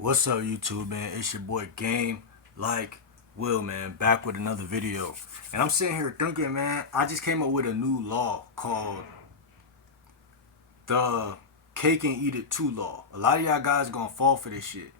What's up, YouTube, man? It's your boy Game Like Will, man, back with another video. And I'm sitting here thinking, man, I just came up with a new law called the cake and eat it too law. A lot of y'all guys gonna fall for this shit.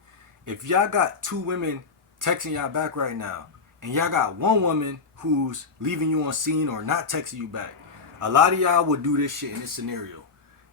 If y'all got two women texting y'all back right now, and y'all got one woman who's leaving you on scene or not texting you back, a lot of y'all would do this shit in this scenario.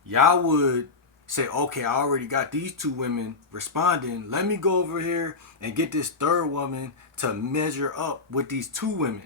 Y'all would say, okay, I already got these two women responding. Let me go over here and get this third woman to measure up with these two women.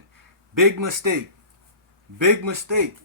Big mistake. Big mistake.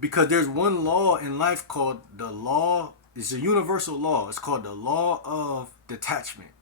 Because there's one law in life called the law, it's a universal law. It's called the law of detachment.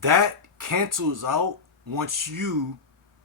That cancels out once you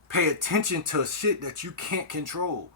pay attention to shit that you can't control.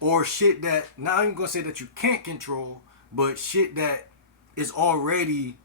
Or shit that, not even gonna say that you can't control, but shit that is already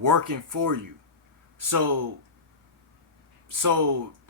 working for you. So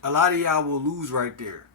a lot of y'all will lose right there.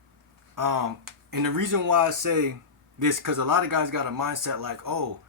And the reason why I say this, because a lot of guys got a mindset like, oh,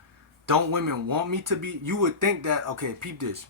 don't women want me to be? You would think that, okay, peep this.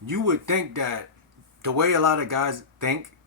You would think that the way a lot of guys think,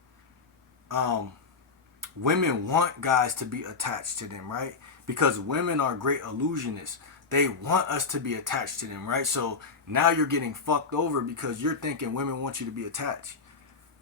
women want guys to be attached to them, right? Because women are great illusionists. They want us to be attached to them, right? So now you're getting fucked over because you're thinking women want you to be attached.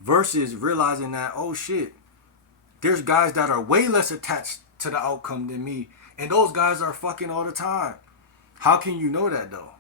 Versus realizing that, oh shit, there's guys that are way less attached to the outcome than me. And those guys are fucking all the time. How can you know that though?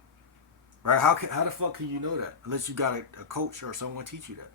Right? How the fuck can you know that? Unless you got a coach or someone teach you that.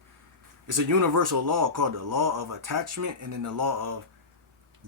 It's a universal law called the law of attachment and then the law of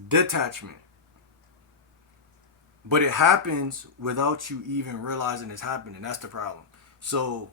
detachment. But it happens without you even realizing it's happening. That's the problem. So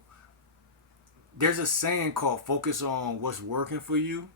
there's a saying called focus on what's working for you,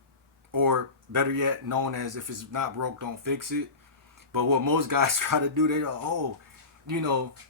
or better yet, known as if it's not broke, don't fix it. But what most guys try to do, they go, oh,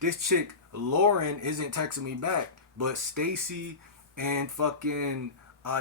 this chick Lauren isn't texting me back, but Stacy and fucking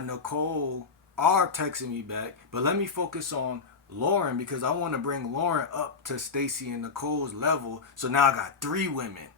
Nicole are texting me back. But let me focus on Lauren because I want to bring Lauren up to Stacy and Nicole's level. So now I got three women.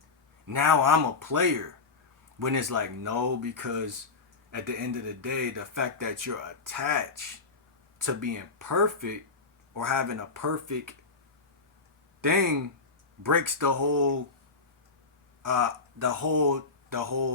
Now I'm a player. When it's like, no, because at the end of the day, the fact that you're attached to being perfect or having a perfect thing breaks the whole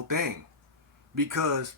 thing. Because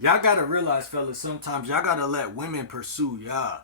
y'all gotta realize, fellas, sometimes y'all gotta let women pursue y'all.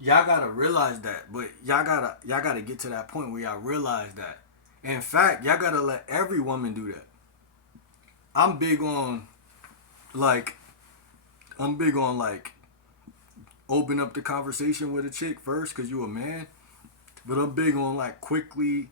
Y'all gotta realize that, but y'all gotta get to that point where y'all realize that. In fact, y'all gotta let every woman do that. I'm big on like open up the conversation with a chick first because you a man. But I'm big on like quickly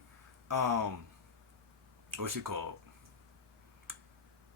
what's it called?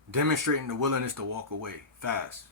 Demonstrating the willingness to walk away fast.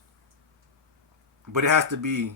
But it has to be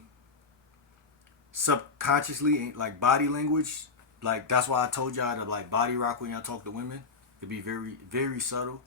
subconsciously, like body language. Like that's why I told y'all to like body rock when y'all talk to women. It'd be very, very subtle.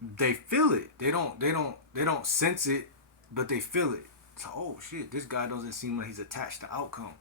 They feel it. They don't sense it, but they feel it. So, oh shit, this guy doesn't seem like he's attached to outcome.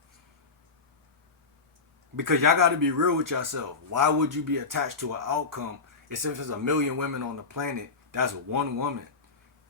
Because y'all got to be real with yourself. Why would you be attached to an outcome? It's if there's a million women on the planet, that's one woman.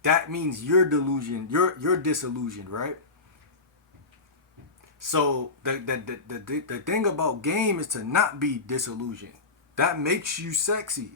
That means you're delusioned. You're disillusioned, right? So the thing about game is to not be disillusioned. That makes you sexy.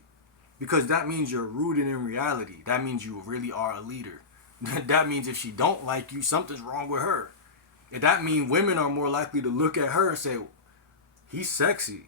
Because that means you're rooted in reality. That means you really are a leader. That means if she don't like you, something's wrong with her. And that means women are more likely to look at her and say, he's sexy.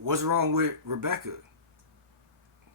What's wrong with Rebecca?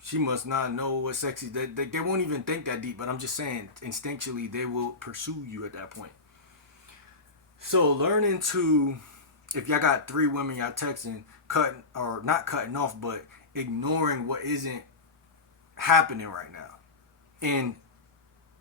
She must not know what sexy. They won't even think that deep. But I'm just saying, instinctually, they will pursue you at that point. So learning to, if y'all got three women y'all texting, cutting or not cutting off, but ignoring what isn't happening right now, and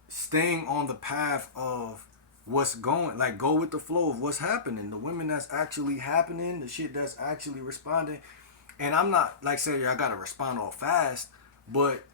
staying on the path of what's going, like go with the flow of what's happening, the women that's actually happening, the shit that's actually responding. And I'm not like saying I gotta respond all fast, but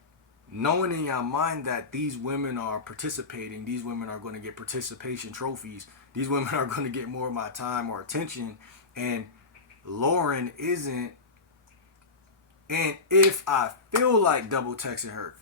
knowing in your mind that these women are participating, these women are going to get participation trophies, these women are going to get more of my time or attention, and Lauren isn't And if I feel like double texting her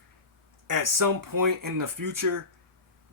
at some point in the future,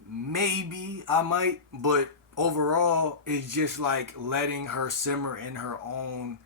maybe I might, but overall, it's just like letting her simmer in her own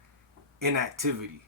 inactivity.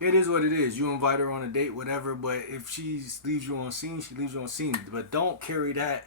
It is what it is. You invite her on a date, whatever, but if she leaves you on scene, she leaves you on scene. But don't carry that.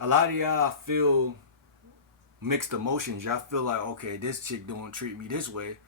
A lot of y'all feel mixed emotions. Y'all feel like, okay, this chick don't treat me this way,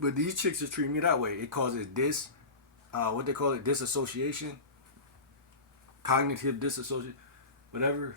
but these chicks are treating me that way. It causes what they call it, disassociation, cognitive disassociation, whatever.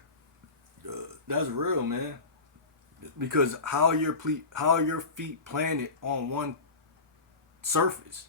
That's real, man. Because how are your feet planted on one surface?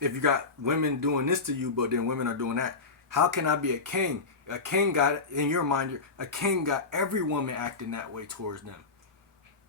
If you got women doing this to you, but then women are doing that, how can I be a king? A king got, in your mind, a king got every woman acting that way towards them,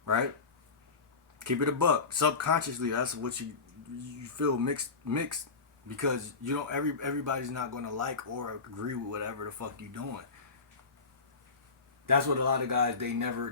right? Keep it a buck. Subconsciously, that's what you feel mixed because you don't everybody's not gonna like or agree with whatever the fuck you doing. That's what a lot of guys they never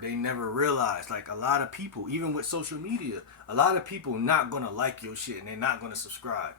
realize. Like a lot of people, even with social media, a lot of people not gonna like your shit and they're not gonna subscribe.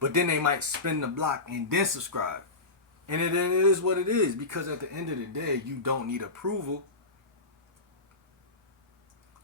But then they might spin the block and then subscribe. And it is what it is because at the end of the day, you don't need approval.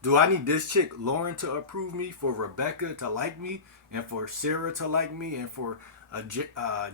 Do I need this chick Lauren to approve me, for Rebecca to like me, and for Sarah to like me, and for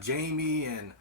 Jamie and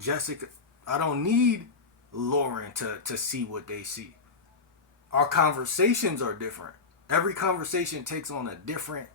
Jessica? I don't need Lauren to see what they see. Our conversations are different. Every conversation takes on a different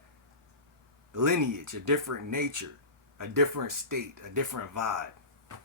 lineage, a different nature, a different state, a different vibe.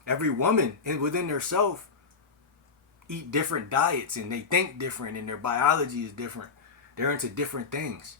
Every woman within herself eat different diets and they think different and their biology is different. They're into different things.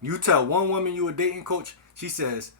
You tell one woman you a dating coach, she says,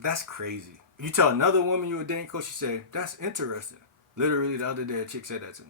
that's crazy. You tell another woman you a dating coach, she says, that's interesting. Literally the other day a chick said that to me.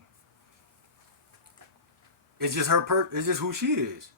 It's just it's just who she is.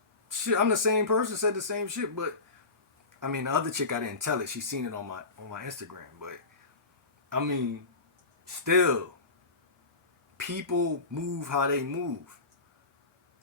I'm the same person, said the same shit, but I mean the other chick I didn't tell it. She seen it on my Instagram, but I mean still people move how they move.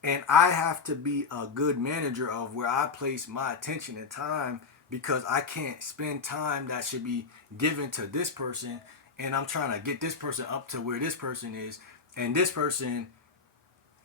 And I have to be a good manager of where I place my attention and time because I can't spend time that should be given to this person and I'm trying to get this person up to where this person is and this person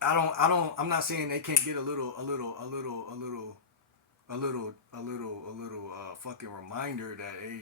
I'm not saying they can't get a little fucking reminder that hey,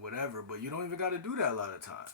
whatever, but you don't even got to do that a lot of time.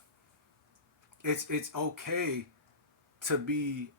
It's okay to be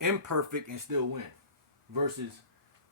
imperfect and still win versus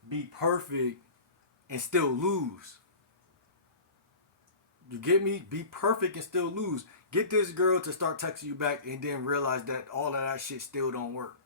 be perfect and still lose. You get me? Be perfect and still lose. Get this girl to start texting you back and then realize that all of that shit still don't work.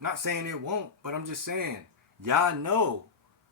Not saying it won't, but I'm just saying, y'all know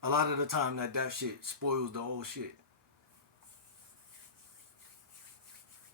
a lot of the time that shit spoils the whole shit.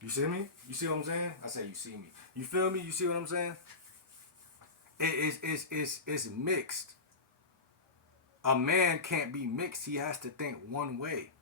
You see me? You see what I'm saying? I say you see me. You feel me? You see what I'm saying? It's mixed. A man can't be mixed. He has to think one way.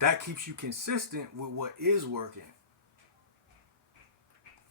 That keeps you consistent with what is working.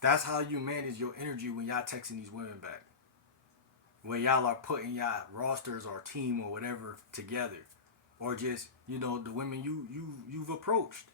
That's how you manage your energy when y'all texting these women back. When y'all are putting y'all rosters or team or whatever together. Or just, the women you've approached.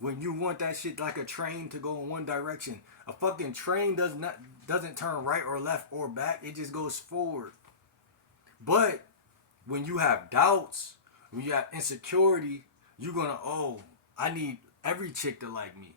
When you want that shit like a train to go in one direction. A fucking train doesn't turn right or left or back. It just goes forward. But when you have doubts, when you have insecurity, you're gonna, I need every chick to like me.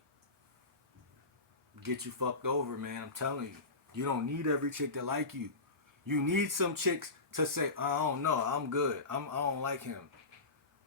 Get you fucked over, man. I'm telling you. You don't need every chick to like you. You need some chicks to say, I don't know, I'm good. I don't like him.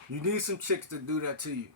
You need some chicks to do that to you.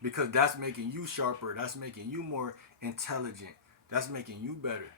Because that's making you sharper. That's making you more intelligent. That's making you better.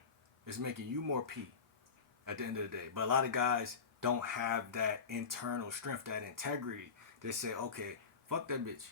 It's making you more P at the end of the day. But a lot of guys don't have that internal strength, that integrity. They say, okay, fuck that bitch.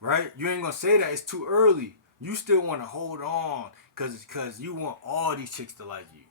Right? You ain't gonna say that. It's too early. You still want to hold on because you want all these chicks to like you.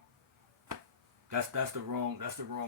That's the wrong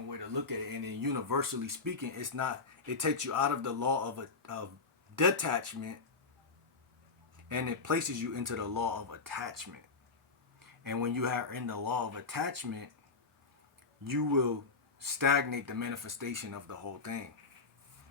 way to look at it. And then universally speaking, it's not. It takes you out of the law of detachment, and it places you into the law of attachment. And when you are in the law of attachment, you will stagnate the manifestation of the whole thing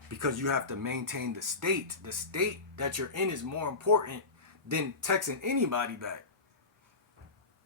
because you have to maintain the state. The state that you're in is more important than texting anybody back.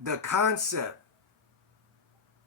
The concept,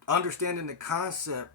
understanding the concept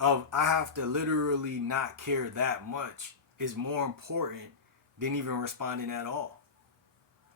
of I have to literally not care that much is more important than even responding at all.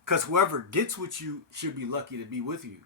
Because whoever gets with you should be lucky to be with you.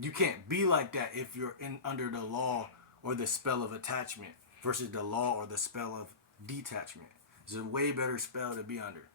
You can't be like that if you're in under the law or the spell of attachment versus the law or the spell of detachment. It's a way better spell to be under.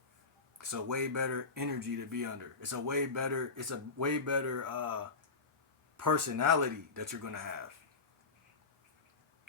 It's a way better energy to be under. It's a way better personality that you're gonna have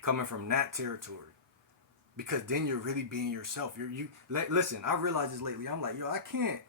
coming from that territory. Because then you're really being yourself. Listen, I realized this lately. I'm like, yo, I can't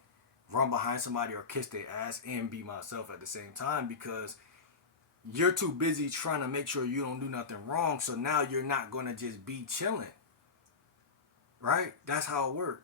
run behind somebody or kiss their ass and be myself at the same time because you're too busy trying to make sure you don't do nothing wrong. So now you're not gonna just be chilling. Right? That's how it works.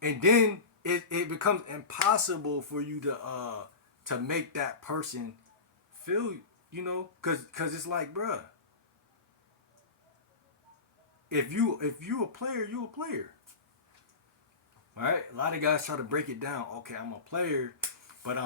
And then it becomes impossible for you to make that person feel, cause it's like, bruh, if you a player, you a player. Right? A lot of guys try to break it down. Okay, I'm a player, but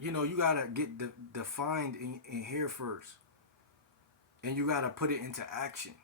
you gotta get defined in here first, and you gotta put it into action,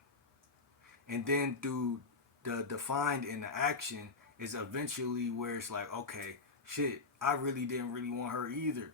and then through the defined in the action is eventually where it's like, okay, shit, I really didn't really want her either.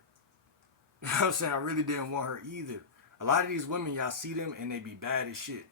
You know what I'm saying? I really didn't want her either. A lot of these women, y'all see them and they be bad as shit.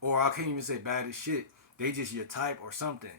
Or I can't even say bad as shit. They just your type or something.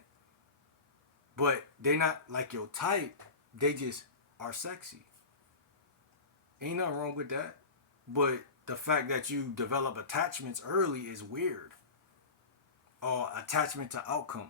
But they not like your type. They just are sexy. Ain't nothing wrong with that. But the fact that you develop attachments early is weird. Or attachment to outcome.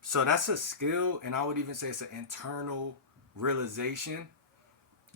So that's a skill, and I would even say it's an internal realization.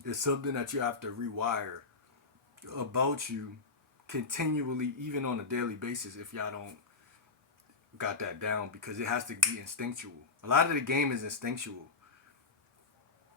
It's something that you have to rewire about you continually, even on a daily basis, if y'all don't got that down, because it has to be instinctual. A lot of the game is instinctual.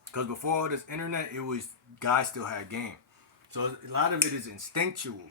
Because before all this internet, it was guys still had game. So a lot of it is instinctual.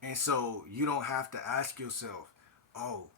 And so you don't have to ask yourself, oh,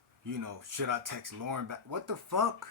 should I text Lauren back? What the fuck?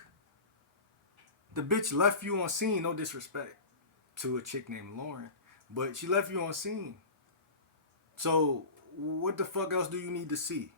The bitch left you on scene, no disrespect to a chick named Lauren, but she left you on scene. So what the fuck else do you need to see?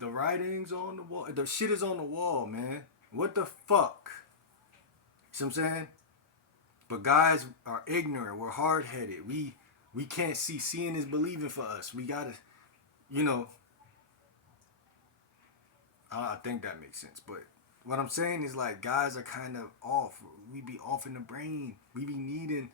The writing's on the wall. The shit is on the wall, man. What the fuck? See what I'm saying? But guys are ignorant. We're hard-headed. We can't see. Seeing is believing for us. We gotta, I think that makes sense. But what I'm saying is like guys are kind of off. We be off in the brain. We be needing.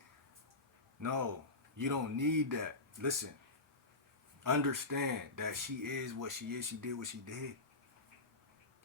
No, you don't need that. Listen. Understand that she is what she is. She did what she did.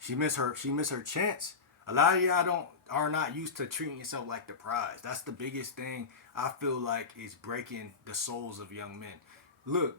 She missed her chance. A lot of y'all are not used to treating yourself like the prize. That's the biggest thing I feel like is breaking the souls of young men. Look,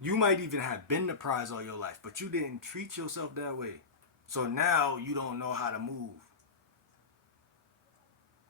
you might even have been the prize all your life, but you didn't treat yourself that way. So now you don't know how to move.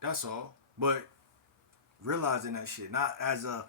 That's all. But realizing that shit, not as a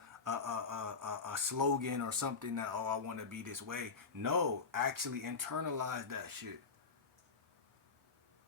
slogan or something that, oh, I want to be this way. No, actually internalize that shit.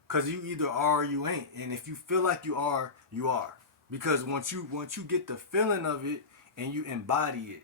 Cause you either are or you ain't. And if you feel like you are, you are. Because once you get the feeling of it and you embody it,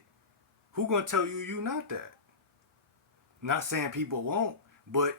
who gonna tell you not that? Not saying people won't, but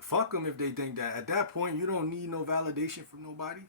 fuck them if they think that. At that point, you don't need no validation from nobody.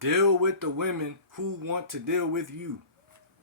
Deal with the women who want to deal with you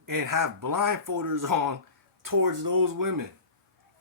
and have blindfolders on towards those women.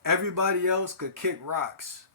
Everybody else could kick rocks.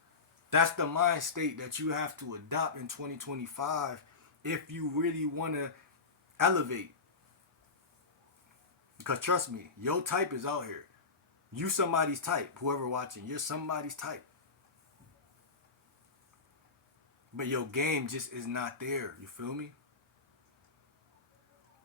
That's the mind state that you have to adopt in 2025 if you really want to elevate. Because trust me, your type is out here. You somebody's type. Whoever watching, you're somebody's type. But your game just is not there. You feel me?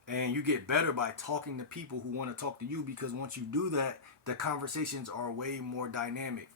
And you get better by talking to people who want to talk to you, because once you do that, the conversations are way more dynamic.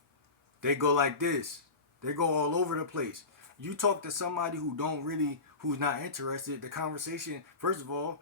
They go like this. They go all over the place. You talk to somebody who's not interested, the conversation, first of all,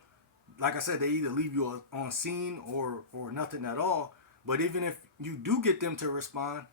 like I said, they either leave you on scene or nothing at all. But even if you do get them to respond,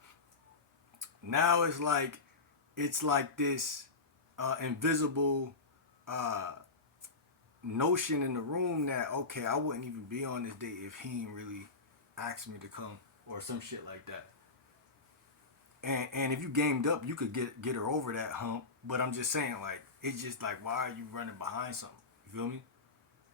now it's like this invisible uh, notion in the room that, okay, I wouldn't even be on this date if he ain't really asked me to come or some shit like that. And if you gamed up, you could get her over that hump. But I'm just saying, like, it's just like, why are you running behind something? You feel me?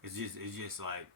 It's just like,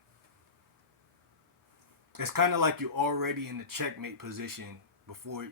it's kind of like you're already in the checkmate position before,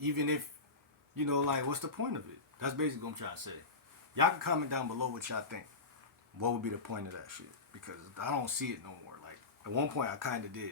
even if, like, what's the point of it? That's basically what I'm trying to say. Y'all can comment down below what y'all think. What would be the point of that shit? Because I don't see it no more. Like, at one point I kind of did.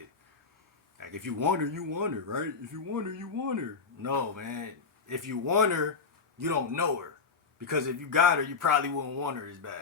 Like, if you want her, you want her, right? If you want her, you want her. No, man. If you want her, you don't know her. Because if you got her, you probably wouldn't want her as bad.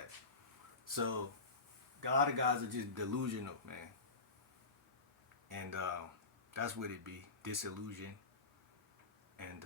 So, a lot of guys are just delusional, man. And that's what it be. Disillusion. And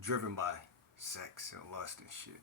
driven by sex and lust and shit.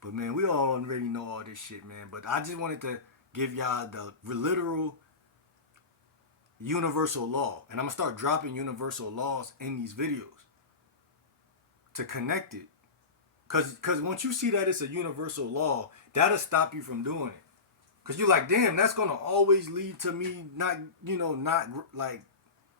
But, man, we all already know all this shit, man. But I just wanted to give y'all the literal universal law. And I'm going to start dropping universal laws in these videos to connect it. Because once you see that it's a universal law, that'll stop you from doing it. Because you're like, damn, that's going to always lead to me not, like,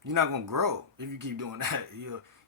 you're not going to grow if you keep doing that.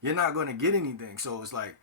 You're not going to get anything. So it's like,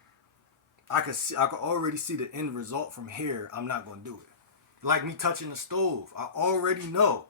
I could already see the end result from here. I'm not going to do it. Like me touching the stove. I already know.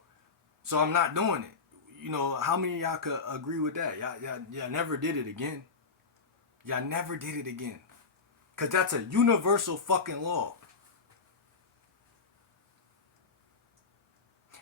So I'm not doing it. How many of y'all could agree with that? Y'all never did it again. Y'all never did it again. Because that's a universal fucking law.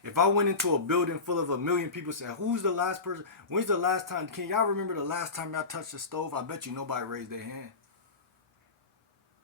If I went into a building full of 1 million people saying, who's the last person? When's the last time? Can y'all remember the last time y'all touched the stove? I bet you nobody raised their hand.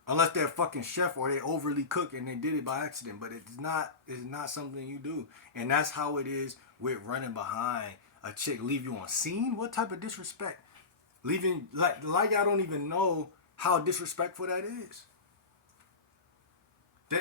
Unless they're a fucking chef or they overly cook and they did it by accident. But it's not something you do. And that's how it is with running behind a chick. Leave you on scene? What type of disrespect? Leaving, like y'all don't even know how disrespectful that is.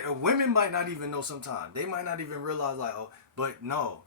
Women might not even know sometimes. They might not even realize, like, oh, but no.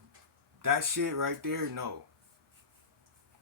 That shit right there, no.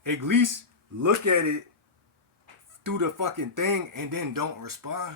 At least look at it through the fucking thing and then don't respond.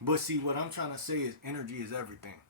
But see, what I'm trying to say is energy is everything.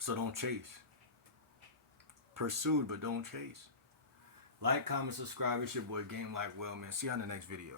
So don't chase. Pursue, but don't chase. Like, comment, subscribe. It's your boy Game Like Well, man. See you on the next video.